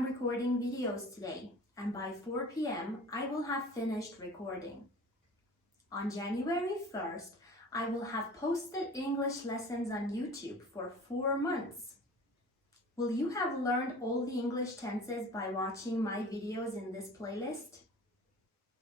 I'm recording videos today, and by 4 p.m. I will have finished recording. On January 1st, I will have posted English lessons on YouTube for 4 months. Will you have learned all the English tenses by watching my videos in this playlist?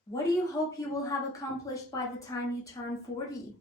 What do you hope you will have accomplished by the time you turn 40?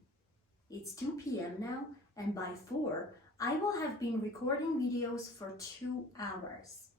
It's 2 p.m. now, and by 4, I will have been recording videos for 2 hours.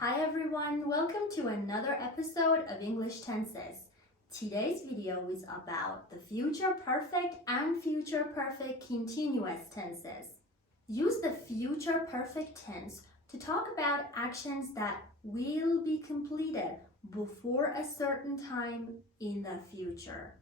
Hi everyone, welcome to another episode of English Tenses. Today's video is about the future perfect and future perfect continuous tenses. Use the future perfect tense to talk about actions that will be completed before a certain time in the future.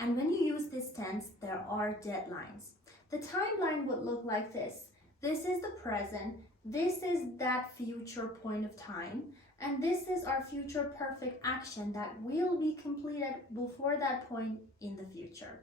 And when you use this tense, there are deadlines. The timeline would look like this. This is the present, this is that future point of time, and this is our future perfect action that will be completed before that point in the future.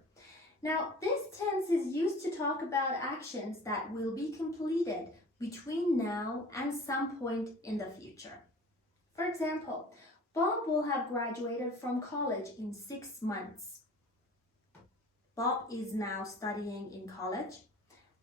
Now, this tense is used to talk about actions that will be completed between now and some point in the future. For example, Bob will have graduated from college in 6 months. Bob is now studying in college,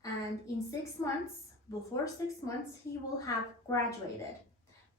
and in 6 months, before 6 months, he will have graduated.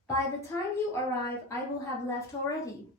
By the time you arrive, I will have left already.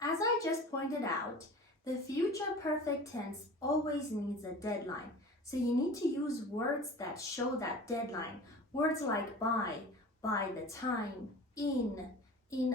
As I just pointed out, the future perfect tense always needs a deadline. So you need to use words that show that deadline. Words like by the time, in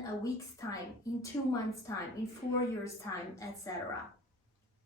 a week's time, in 2 months' time, in 4 years' time, etc.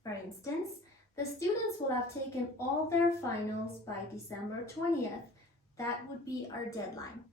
For instance, the students will have taken all their finals by December 20th. That would be our deadline.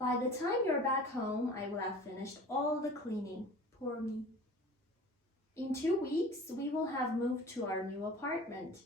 By the time you're back home, I will have finished all the cleaning. Poor me. In 2 weeks, we will have moved to our new apartment.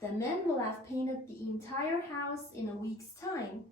The men will have painted the entire house in a week's time.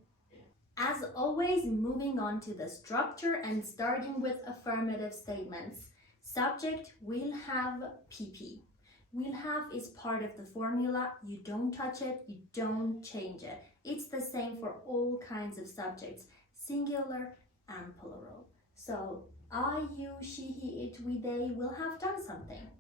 As always, moving on to the structure and starting with affirmative statements. Subject will have PP. Will have is part of the formula. You don't touch it, you don't change it. It's the same for all kinds of subjects, singular and plural. So, I, you, she, he, it, we, they will have done something.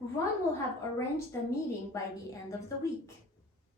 Ron will have arranged the meeting by the end of the week.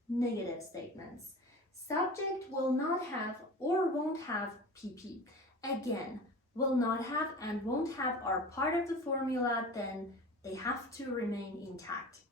Negative statements. Subject will not have or won't have PP. Again, will not have and won't have are part of the formula, then they have to remain intact.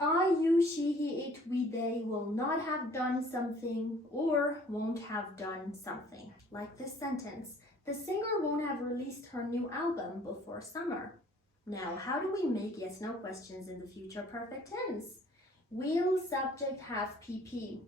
I, you, she, he, it, we, they will not have done something or won't have done something. Like this sentence, the singer won't have released her new album before summer. Now, how do we make yes-no questions in the future perfect tense? Will subject have PP?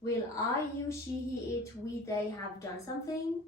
Will I, you, she, he, it, we, they have done something?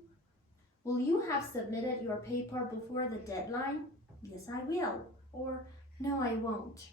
Will you have submitted your paper before the deadline? Yes, I will. Or no, I won't.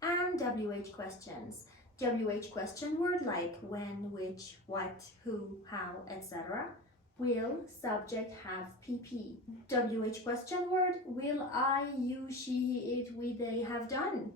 And WH questions. WH question word like when, which, what, who, how, etc. Will subject have PP? WH question word, will I, you, she, it, we, they have done?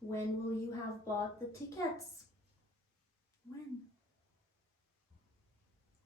When will you have bought the tickets? When?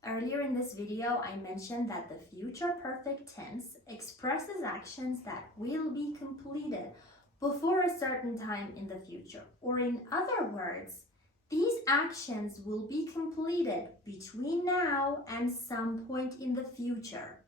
Earlier in this video, I mentioned that the future perfect tense expresses actions that will be completed before a certain time in the future. Or in other words, these actions will be completed between now and some point in the future.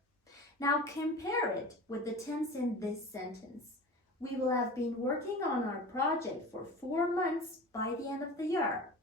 Now compare it with the tense in this sentence. We will have been working on our project for 4 months by the end of the year.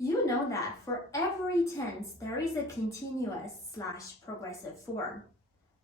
You know that for every tense, there is a continuous/progressive form.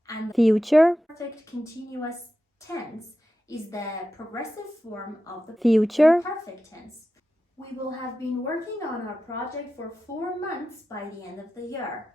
And the future perfect continuous tense is the progressive form of the future perfect tense. We will have been working on our project for 4 months by the end of the year.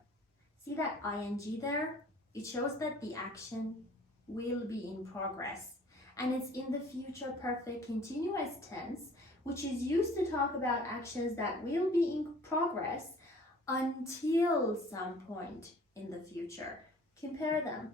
See that ing there? It shows that the action will be in progress. And it's in the future perfect continuous tense, which is used to talk about actions that will be in progress until some point in the future. Compare them.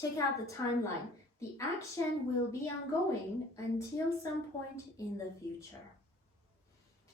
Check out the timeline. The action will be ongoing until some point in the future.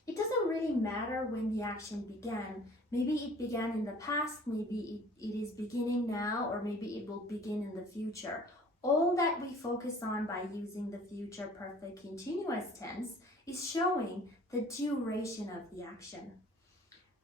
It doesn't really matter when the action began. Maybe it began in the past, maybe it is beginning now, or maybe it will begin in the future. All that we focus on by using the future perfect continuous tense is showing the duration of the action.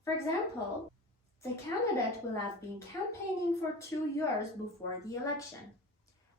For example, the candidate will have been campaigning for 2 years before the election.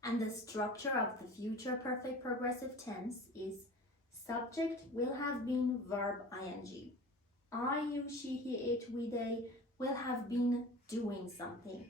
And the structure of the future perfect progressive tense is subject will have been verb ing. I, you, she, he, it, we, they will have been doing something.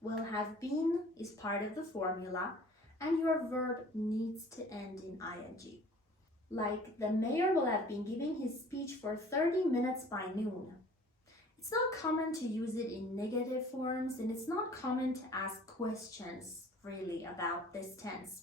Will have been is part of the formula, and your verb needs to end in ing. Like, the mayor will have been giving his speech for 30 minutes by noon. It's not common to use it in negative forms, and it's not common to ask questions really about this tense.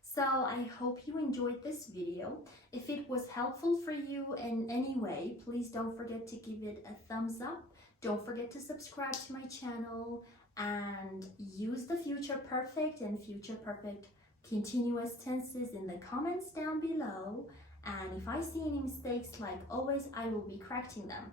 So I hope you enjoyed this video. If it was helpful for you in any way, please don't forget to give it a thumbs up. Don't forget to subscribe to my channel and use the future perfect and future perfect continuous tenses in the comments down below. And if I see any mistakes, like always, I will be correcting them.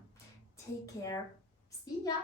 Take care. See ya.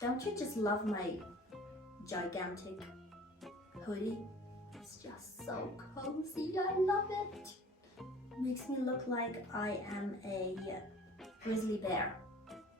Don't you just love my gigantic hoodie? It's just so cozy. I love it. Makes me look like I am a grizzly bear.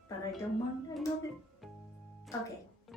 But I don't mind. I love it. Okay. I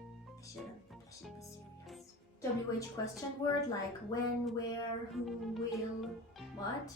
should be serious. WH question word like when, where, who, will, what.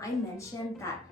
I mentioned that.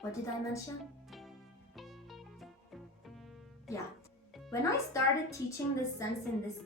What did I mention? Yeah. When I started teaching this sense in this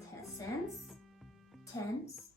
tense,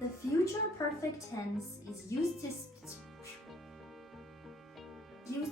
the future perfect tense is used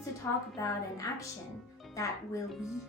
to talk about an action that will be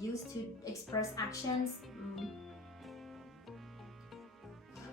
used to express actions.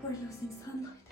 We're losing sunlight.